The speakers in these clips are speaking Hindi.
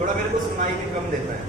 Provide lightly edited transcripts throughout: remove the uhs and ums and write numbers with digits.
थोड़ा मेरे को सुनाई भी कम देता है,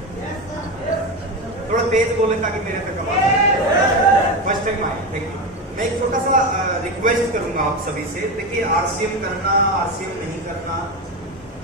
थोड़ा तेज बोले ताकि मेरे पे कम आ जाए। फर्स्ट टाइम आए, थैंक यू। मैं एक छोटा सा रिक्वेस्ट करूंगा आप सभी से। देखिए, आरसीएम करना, आरसीएम नहीं करना,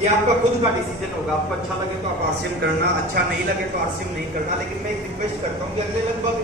ये आपका खुद का डिसीजन होगा। आपको अच्छा लगे तो आप आरसीएम करना, अच्छा नहीं लगे तो आरसीएम नहीं करना। लेकिन मैं एक रिक्वेस्ट करता हूँ कि अगले लगभग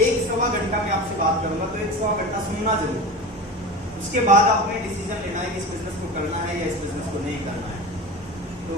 1-1.25 घंटा मैं आपसे बात करूंगा, तो 1-1.25 घंटा सुनना जरूर। उसके बाद आपने डिसीजन लेना है कि इस बिजनेस को करना है या इस बिजनेस को नहीं करना है। तो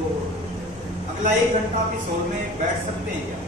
अगला 1 घंटा आप इस हॉल में बैठ सकते हैं क्या?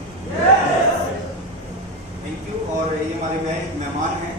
Thank you. और ये हमारे मेहमान हैं,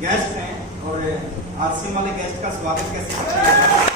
गेस्ट हैं, और आरसीएम वाले गेस्ट का स्वागत कैसे करते हैं?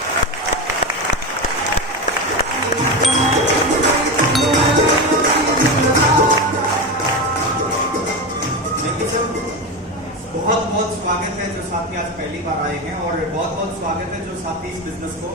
बहुत बहुत स्वागत है जो साथी आज पहली बार आए हैं, और बहुत बहुत स्वागत है जो साथी इस बिजनेस को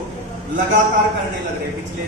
लगातार करने लग रहे हैं। पिछले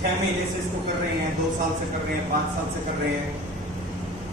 6 महीने से इसको कर रहे हैं, 2 साल से कर रहे हैं, 5 साल से कर रहे हैं,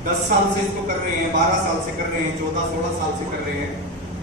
10 साल से इसको कर रहे हैं, 12 साल से कर रहे हैं, 14-16 साल से कर रहे हैं।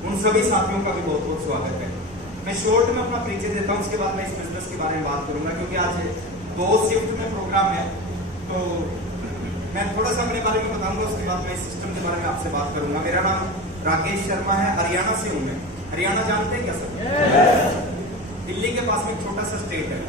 उन सभी साथियों का भी बहुत बहुत स्वागत है। मैं शॉर्ट में अपना परिचय देता हूँ, उसके बाद मैं इस बिजनेस के बारे में बात करूंगा, क्योंकि आज 2 शिफ्ट में प्रोग्राम है। तो मैं थोड़ा सा अपने बारे में बताऊंगा, उसके बाद मैं इस सिस्टम के बारे में आपसे बात करूंगा। मेरा नाम राकेश शर्मा है, हरियाणा से हूँ मैं। हरियाणा जानते हैं क्या सर? दिल्ली के पास में एक छोटा सा स्टेट है।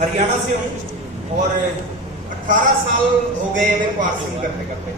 हरियाणा से हूँ और 18 साल हो गए मेरे को आरसीएम करते करते।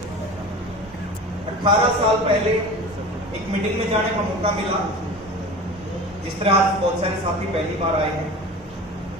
18 साल पहले एक मीटिंग में जाने का मौका मिला, जिस तरह आज बहुत सारे साथी पहली बार आए हैं।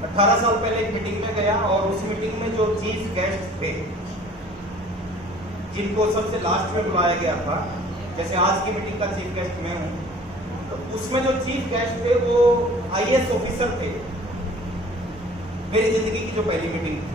18 साल पहले एक मीटिंग में गया, और उस मीटिंग में जो चीफ गेस्ट थे, जिनको सबसे लास्ट में बुलाया गया था, जैसे आज की मीटिंग का चीफ गेस्ट मैं हूं, तो उसमें जो चीफ गेस्ट थे वो आईएएस ऑफिसर थे। मेरी जिंदगी की जो पहली मीटिंग थी,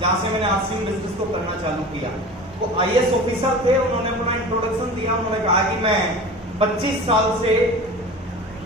जहां से मैंने आरसीएम बिजनेस को करना चालू किया, वो आईएएस ऑफिसर थे। उन्होंने अपना इंट्रोडक्शन दिया। उन्होंने कहा कि मैं 25 साल से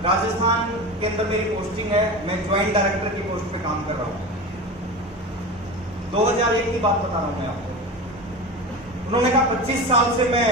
राजस्थान के अंदर मेरी पोस्टिंग है, मैं ज्वाइंट डायरेक्टर की पोस्ट पे काम कर रहा हूँ। 2001 की बात बता रहा हूँ मैं आपको। उन्होंने कहा 25 साल से मैं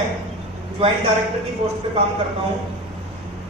ज्वाइंट डायरेक्टर की पोस्ट पे काम करता हूँ,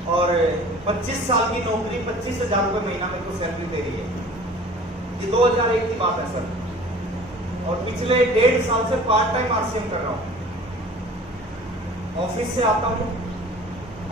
और 25 साल की नौकरी 25,000 रुपये महीना मेरे को सैलरी दे रही है। ये 2001 की बात है सर। और पिछले 1.5 साल से पार्ट टाइम आरसीएम कर रहा हूँ। ऑफिस से आता हूँ,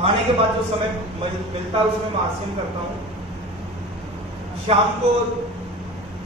आने के बाद जो समय मिलता है उसमें मैं आरसीएम करता हूँ। शाम को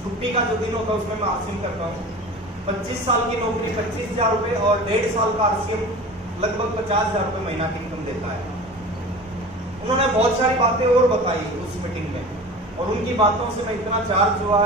छुट्टी का जो दिन होता है उसमें मैं आरसीएम करता हूँ। 25 साल की नौकरी 25,000 रुपये, और 1.5 साल का आरसीएम लगभग 50,000 रुपये महीना की इनकम देता है। उन्होंने बहुत सारी बातें और बताई उस मीटिंग में, और उनकी बातों से मैं इतना चार्ज हुआ।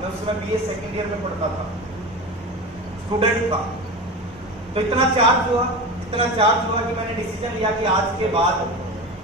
मैं उस समय बीए सेकेंड ईयर में पढ़ता था, स्टूडेंट था। तो इतना चार्ज हुआ कि मैंने डिसीजन लिया कि आज के बाद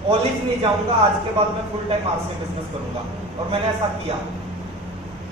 कॉलेज नहीं जाऊंगा, आज के बाद मैं फुल टाइम आरसीएम बिजनेस करूंगा। और मैंने ऐसा किया।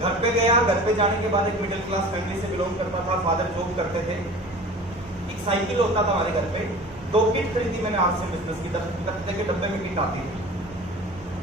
घर पे गया, घर पे जाने के बाद एक मिडिल क्लास फैमिली से बिलोंग करता था, फादर जॉब करते थे। एक साइकिल होता था हमारे घर पे, 2 किट खरीदी मैंने आरसीएम बिजनेस की। 10 के डब्बे में किट आती थी।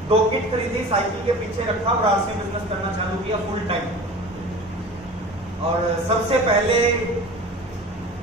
2 किट खरीदी, साइकिल के पीछे रखा और आरसीएम बिजनेस करना चालू किया फुल टाइम। और सबसे पहले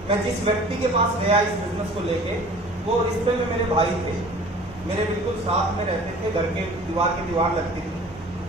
मैं जिस व्यक्ति के पास गया इस बिजनेस को लेके, वो रिश्ते में मेरे भाई थे, मेरे बिल्कुल साथ में रहते थे, घर के दीवार की दीवार लगती थी।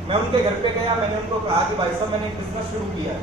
मैं उनके घर पे गया, मैंने उनको कहा कि भाई साहब मैंने एक बिजनेस शुरू किया है।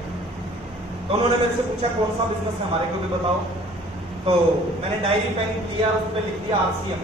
तो उन्होंने मेरे से पूछा कौन सा बिजनेस है, हमारे को भी बताओ। तो मैंने डायरी पेन लिया, उस पर लिख दिया आरसीएम।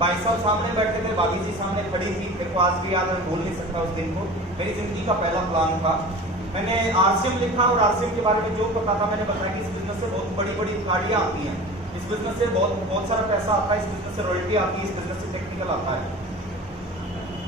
भाई साहब सामने बैठे थे, भाभी जी सामने खड़ी थी। मेरे को आज भी याद है, भूल नहीं सकता उस दिन को। मेरी जिंदगी का पहला प्लान था। मैंने आरसीएम लिखा, और आरसीएम के बारे में जो पता था मैंने बताया कि इस बिजनेस से बहुत बड़ी बड़ी गाड़ियां आती हैं, इस बिजनेस से बहुत सारा पैसा आता है, इस बिजनेस से रॉयल्टी आती है, इस बिजनेस से टेक्निकल आता है।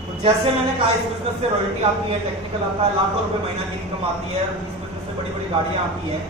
तो जैसे मैंने कहा इस बिजनेस से रॉयल्टी आती है, टेक्निकल आता है, लाखों रुपए महीना की इनकम आती है, इस बिजनेस से बड़ी बड़ी गाड़ियां आती हैं,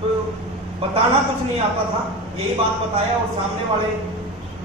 तो बताना कुछ नहीं आता था, यही बात बताया। और सामने वाले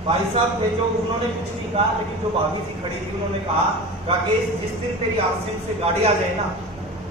भाई साहब थे जो, उन्होंने कुछ नहीं कहा, लेकिन जो भाभी जी खड़ी थी उन्होंने कहा राकेश जिस दिन तेरी आरसीएम से गाड़ी आ जाए ना,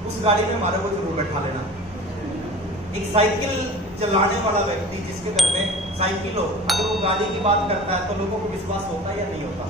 उस गाड़ी में हमारे को जरूर बैठा लेना। एक साइकिल चलाने वाला व्यक्ति जिसके घर में साइकिल हो, अगर वो गाड़ी की बात करता है तो लोगों को विश्वास होता है या नहीं होता?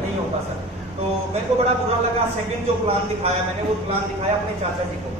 नहीं होता सर। तो मेरे को बड़ा बुरा लगा। सेकंड जो प्लान दिखाया मैंने, वो प्लान दिखाया अपने चाचा जी को,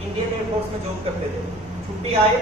इंडियन एयरफोर्स में जॉब करते थे। छुट्टी आए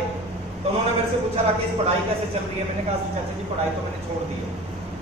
तो उन्होंने मेरे से पूछा राकेश पढ़ाई कैसे चल रही है? मैंने कहा चाचा जी पढ़ाई तो मैंने छोड़ दी है।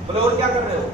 बोले और क्या कर रहे हो?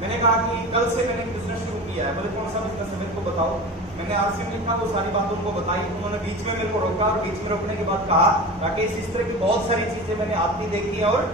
मैंने कहा कि कल से मैंने बिजनेस शुरू किया है। बोले कौन सा बिजनेस है मेरे को बताओ। मैंने आरसीएम लिखा, वो सारी बातों उनको बताई। उन्होंने बीच में मेरे को रोका और बीच में रोकने के बाद कहा राकेश इस तरह की बहुत सारी चीजें मैंने आती देखी है और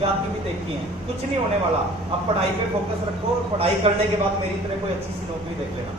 जाती भी देखी हैं, कुछ नहीं होने वाला, अब पढ़ाई पे फोकस रखो और पढ़ाई करने के बाद मेरी तरह कोई अच्छी सी नौकरी देख लेना।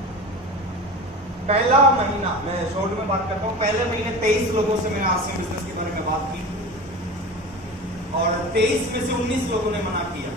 पहला महीना, मैं शॉर्ट में बात करता हूँ, पहले महीने 23 लोगों से मैंने आरसीएम बिजनेस के बारे में बात की और 23 में से 19 लोगों ने मना किया।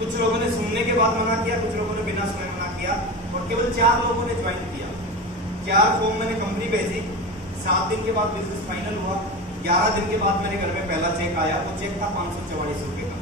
कुछ लोगों ने सुनने के बाद मना किया, कुछ लोगों ने बिना सुने मना किया और केवल 4 लोगों ने ज्वाइन किया। 4 फॉर्म मैंने कंपनी भेजी, 7 दिन के बाद बिजनेस फाइनल हुआ। 11 दिन के बाद मेरे घर में पहला चेक आया, वो चेक था 544 रुपए का।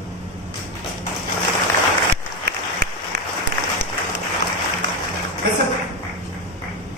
मैं सब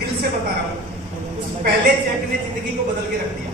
दिल से बता रहा हूं, उस पहले चेक ने जिंदगी को बदल के रख दिया।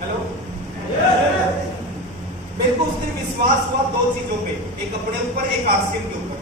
हेलो, मेरे को उस दिन विश्वास हुआ 2 चीजों पे, एक अपने ऊपर, एक आरसीएम के ऊपर।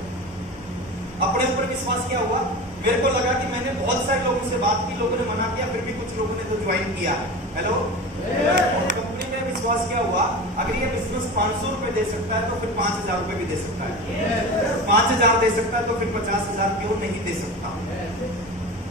अपने ऊपर विश्वास क्या हुआ, मेरे को लगा कि मैंने बहुत सारे लोगों से बात की, लोगों ने मना किया, फिर भी कुछ लोगों ने तो ज्वाइन किया। हेलो, कंपनी में विश्वास क्या हुआ, अगर ये बिजनेस 500 रुपए दे सकता है तो फिर 5000 रुपए भी दे सकता है। 5000 दे सकता है तो फिर 50000 क्यों नहीं दे सकता।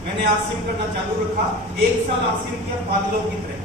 मैंने आरसीएम करना चालू रखा, 1 साल आरसीएम किया पागलों की तरह।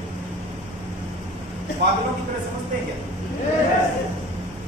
पागलों की तरह समझते हैं क्या?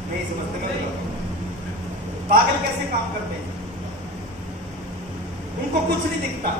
नहीं समझते। पागल कैसे काम करते हैं, उनको कुछ नहीं दिखता,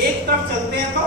एक तरफ चलते हैं तो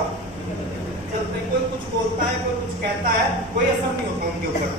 चलते हैं, कोई कुछ बोलता है, कोई कुछ कहता है, कोई असर नहीं होता उनके ऊपर।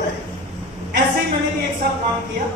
ऐसे ही मैंने भी 1 साल काम किया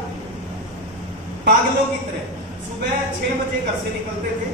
पागलों की तरह। सुबह 6 बजे घर से निकलते थे,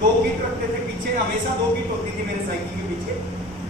2 किट रखते थे पीछे, हमेशा 2 किट होती थी मेरे साइकिल के पीछे,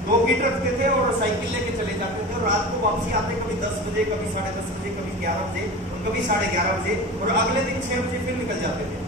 2 किट रखते थे और साइकिल लेके चले जाते थे और रात को वापसी आते कभी 10 बजे, कभी 10:30 बजे, कभी 11 बजे और कभी 11:30 बजे और अगले दिन 6 बजे फिर निकल जाते थे।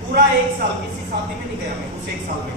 पूरा 1 साल किसी शादी में नहीं गया मैं उस 1 साल में,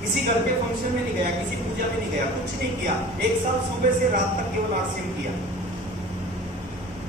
किसी घर के फंक्शन में नहीं गया, किसी पूजा में नहीं गया, कुछ नहीं किया। 1 साल सुबह से रात तक केवल आरसीएम किया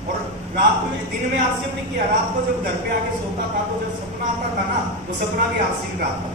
और रात में, दिन में आरसीएम नहीं किया। रात को जब घर पे आके सोता था तो जब सपना आता था ना, तो सपना भी आरसीएम का आता।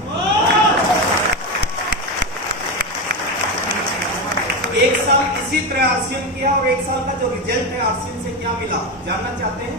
1 साल इसी तरह आरसीएम किया और 1 साल का जो रिजल्ट है आरसीएम से क्या मिला जानना चाहते हैं?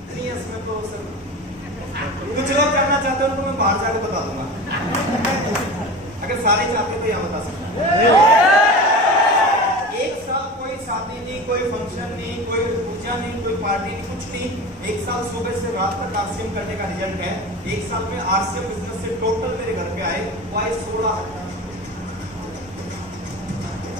इतनी है इसमें तो सर, कुछ लोग जानना चाहते हो तो मैं बाहर जाकर बता दूंगा, अगर सारे चाहते तो यहाँ बता सकते। 1 साल कोई शादी नहीं, कोई फंक्शन नहीं, कोई पूजा नहीं, कोई पार्टी नहीं, कुछ नहीं। 1 साल सुबह से रात तक आरसीएम करने का रिजल्ट है। 1 साल में आरसीएम बिजनेस से टोटल मेरे घर पे आए वो आए 16।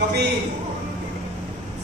कभी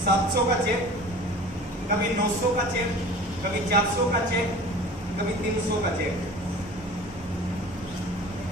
700 का चेक, कभी 900 का चेक, कभी 400 का चेक, कभी 300 का चेक,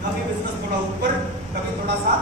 कभी बिजनेस थोड़ा ऊपर, कभी थोड़ा सा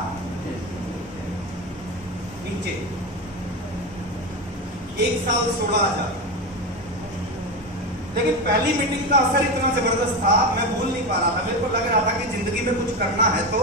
नीचे। 1 साल 16,000। लेकिन पहली मीटिंग का असर इतना जबरदस्त था, मैं भूल नहीं पा रहा था। मेरे को लग रहा था कि जिंदगी में कुछ करना है तो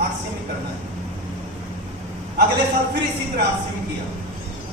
आरसीएम ही करना है। अगले साल फिर इसी तरह आरसीएम किया।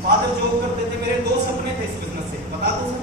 फादर जॉब करते थे, मेरे 2 सपने थे इस बिजनेस से, बता दूं सर।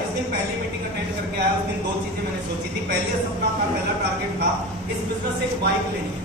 जिस दिन पहली मीटिंग अटेंड करके आया उस दिन 2 चीजें मैंने सोची थी। पहले सपना था, पहला टारगेट था इस बिजनेस से एक बाइक लेनी है।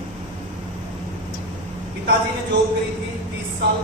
पिताजी ने जॉब करी थी 30 साल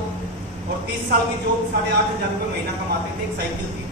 और 30 साल की जॉब 8,500 रुपए महीना कमाते थे, एक साइकिल थी।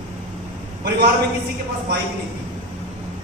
परिवार में किसी के पास बाइक नहीं थी,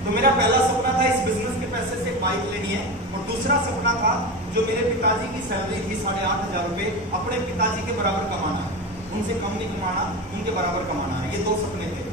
तो मेरा पहला सपना था इस बिजनेस के पैसे से बाइक लेनी है। और दूसरा सपना था जो मेरे पिताजी की सैलरी थी 8,500 रुपए, अपने पिताजी के बराबर कमाना है, उनसे कम नहीं कमाना, उनके बराबर कमाना है। ये 2 सपने थे।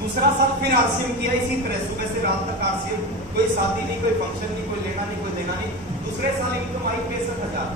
दूसरा साल फिर आरसीएम किया इसी तरह, सुबह से रात तक आरसीएम, कोई शादी नहीं, कोई फंक्शन नहीं, कोई लेना नहीं, कोई देना नहीं। दूसरे साल इनकम आई 65,000।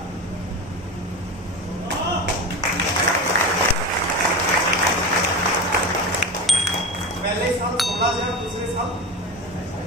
पहले साल 16,000, दूसरे साल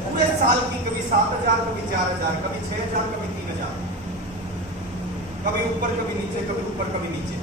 पूरे साल की कभी 7,000, कभी 4,000, कभी 6,000, कभी 3,000, कभी ऊपर कभी नीचे, कभी ऊपर कभी नीचे।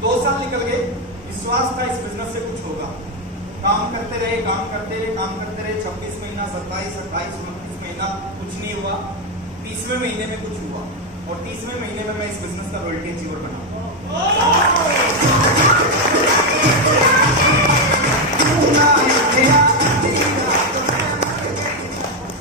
2 साल निकल गए। विश्वास था इस बिजनेस से कुछ होगा। काम करते रहे, काम करते रहे, काम करते रहे। 26 महीना, 27, 28, 29 महीना, कुछ नहीं हुआ। 30वें महीने में कुछ हुआ और 30वें महीने में मैं इस बिजनेस का रॉयल्टी अचीवर बना।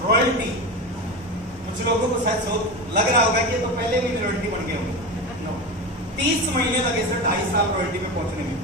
रॉयल्टी, कुछ लोगों को शायद लग रहा होगा कि ये तो पहले भी रॉयल्टी बन गए होंगे। 30 महीने लगे सर, 2.5 साल रॉयल्टी में पहुंचने में।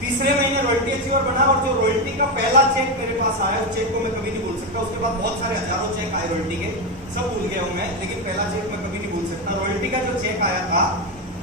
तीसरे महीने रॉयल्टी क्वालिटी अचीवर बना और जो रॉयल्टी का पहला चेक मेरे पास आया उस चेक को मैं कभी नहीं भूल सकता। उसके बाद बहुत सारे हजारों चेक आए रॉयल्टी के, सब भूल गया हूं मैं, लेकिन पहला चेक मैं कभी नहीं भूल सकता। रॉयल्टी का जो चेक आया था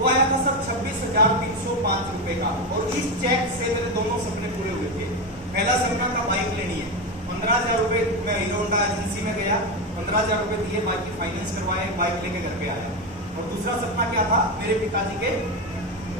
वो आया था सर 26,305 रुपए का, और इस चेक से मेरे दोनों सपने पूरे हुए थे। पहला सपना था बाइक लेनी है, 15,000 रुपए मैं हीरो होंडा एजेंसी में गया, 15,000 रुपए दिए, बाइक की फाइनेंस करवाया, बाइक लेके घर पे आया। और दूसरा सपना क्या था, मेरे पिताजी के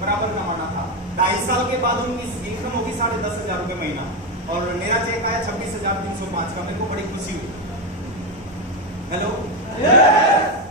बराबर कमाना था। 2.5 साल के बाद उनकी इनकम होगी 10,500 रुपए महीना, और मेरा चेक आया 26,305 का। मेरे को बड़ी खुशी हुई। हेलो,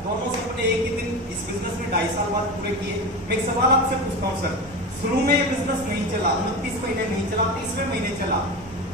दोनों सपने एक ही दिन इस बिजनेस में 2.5 साल बाद पूरे किए। मैं एक सवाल आपसे पूछता हूँ सर, शुरू में ये बिजनेस नहीं चला, 29 महीने नहीं चला, 30वें महीने चला,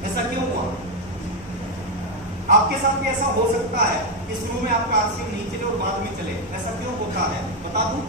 ऐसा क्यों हुआ? आपके साथ भी ऐसा हो सकता है कि शुरू में आपका आरसीएम नहीं चले और बाद में चले, ऐसा क्यों होता है? बता दूं?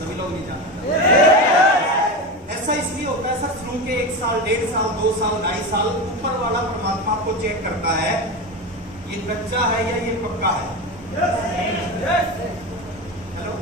सभी लोग नहीं जानते। ऐसा इसलिए होता है सर, शुरू के 1 साल, 1.5 साल, 2 साल, 2.5 साल ऊपर वाला परमात्मा आपको चेक करता है, ये कच्चा है या ये पक्का है। हेलो,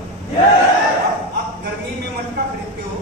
आप गर्मी में मटका खरीदते हो,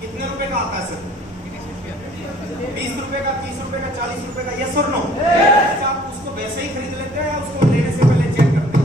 कितने रुपए का आता है सर? 20 रुपए का, 30 रुपए का, 40 रुपए का, यस और नो? अच्छा, आप उसको वैसे ही खरीद लेते हैं या उसको लेने से पहले चेक करते हो?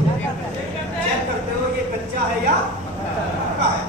चेक करते हो ये कच्चा है या पक्का है।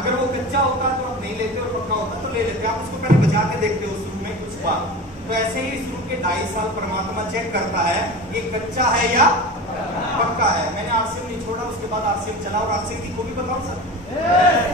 अगर वो कच्चा होता तो आप नहीं लेते, और पक्का होता तो ले लेते। आप उसको पहले बजा के देखते हो शुरू में कुछ बार। तो ऐसे ही शुरू के 2.5 साल परमात्मा चेक करता है ये कच्चा है या पक्का है। मैंने आरसीएम नहीं छोड़ा, उसके बाद आरसीएम चला, और आरसीएम की खूबी बताऊं सर,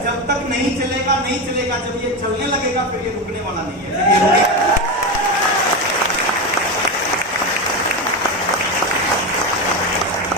जब तक नहीं चलेगा नहीं चलेगा, जब ये चलने लगेगा फिर ये रुकने वाला नहीं है।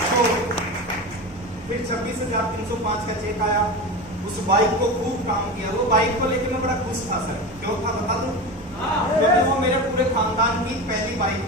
तो फिर 26,305 का चेक आया, उस बाइक को खूब काम किया। वो बाइक को लेकर मैं बड़ा खुश था सर। क्यों था बता दूं? क्योंकि वो मेरे पूरे खानदान की पहली बाइक।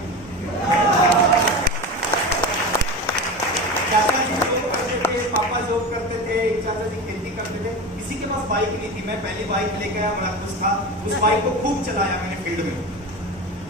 चाचा जी जॉब करते थे, पापा जॉब करते थे, चाचा जी खेती करते थे, किसी के पास बाइक नहीं थी। मैं पहली बाइक लेके आया, बड़ा खुश था। उस बाइक को खूब चलाया मैंने, फील्ड में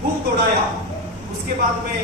खूब दौड़ाया। उसके बाद में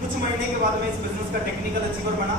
कुछ महीने के बाद में इस बिजनेस का टेक्निकल अचीवर बना,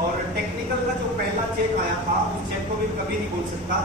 और टेक्निकल का जो पहला चेक आया था उस चेक को भी कभी नहीं भूल सकता।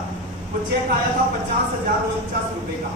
वो चेक आया था 50,049 रुपए का।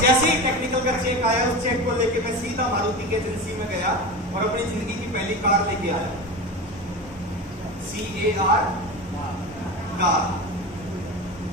जैसे ही टेक्निकल का चेक आया, उस चेक को लेके मैं सीधा मारुति की एजेंसी में गया और अपनी जिंदगी की पहली कार लेके आया, CAR कार।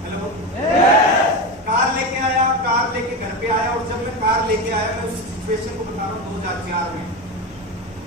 हेलो, कार लेके आया, कार लेके घर पे आया। और जब मैं कार लेके आया, मैं उस सिचुएशन को बता रहा हूँ, 2004 में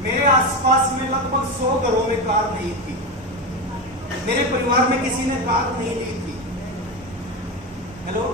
मेरे आसपास में लगभग 100 घरों में कार नहीं थी। मेरे परिवार में किसी ने कार नहीं ली थी। हेलो,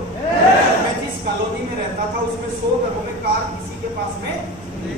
मैं जिस कॉलोनी में रहता था उसमें 100 घरों में कार किसी के पास में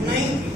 नहीं थी।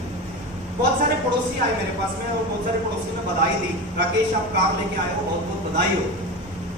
बहुत सारे पड़ोसी आए मेरे पास में, और बहुत सारे पड़ोसी ने बधाई दी, राकेश आप कार लेके आए हो, बहुत बहुत बधाई हो।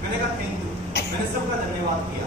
मैंने कहा थैंक यू, मैंने सबका धन्यवाद किया।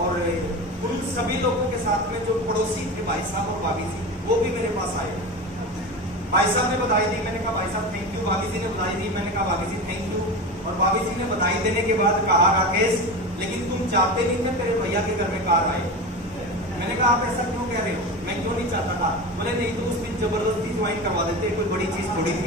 और उन सभी लोगों के साथ में जो पड़ोसी थे, भाई साहब और भाभी जी, वो भी मेरे पास आए। भाई साहब ने बधाई दी, मैंने कहा भाई साहब थैंक यू। भाभी जी ने बधाई दी, मैंने कहा भाभी जी थैंक यू। और भाभी जी ने बधाई देने के बाद कहा, राकेश लेकिन तुम चाहते नहीं थे तेरे भैया के घर में कार आए। मैंने कहा आप ऐसा क्यों कह रहे हो? मैं क्यों नहीं चाहता था? बोले नहीं तो उस दिन जबरदस्ती ज्वाइन करवा देते, कोई बड़ी चीज थोड़ी थी।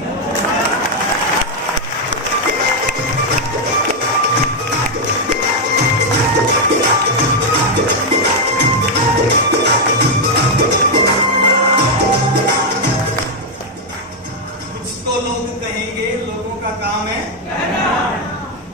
कुछ तो लोग कहेंगे लोगों का काम है कहना,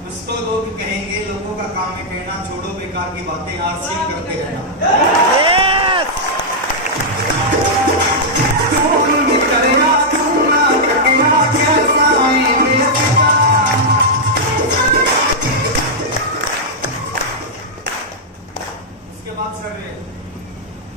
कुछ तो लोग कहेंगे लोगों का काम है कहना, छोड़ो बेकार की बातें, आरसीएम करते रहना। उसके बाद सर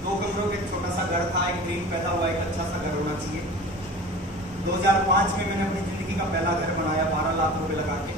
2 कमरों का एक छोटा सा घर था, एक ड्रीम पैदा हुआ, एक अच्छा सा घर होना चाहिए। 2005 में मैंने अपनी जिंदगी का पहला घर बनाया 12 लाख रुपए लगा के।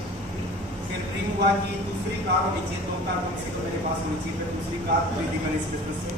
फिर ड्रीम हुआ कि दूसरी कार होनी चाहिए, 2 कार कम से कम मेरे पास होनी चाहिए। फिर दूसरी कार खरीदी मैंने इस बिजनेस से।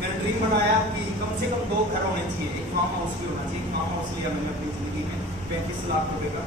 फिर ड्रीम बनाया कि कम से कम 2 घर होने चाहिए, एक फार्म हाउस भी होना चाहिए। फार्म हाउस लिया मैंने अपनी जिंदगी में 35 लाख रुपए का।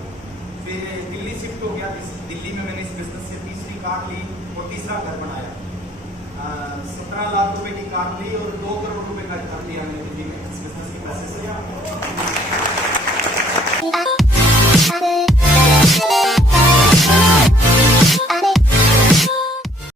फिर दिल्ली शिफ्ट हो गया, दिल्ली में मैंने इस बिजनेस से तीसरी कार ली और तीसरा घर बनाया। 17 लाख रुपए की कार ली और 2 करोड़ रुपए का घर लिया मैंने दिल्ली में इस बिजनेस के पैसे से।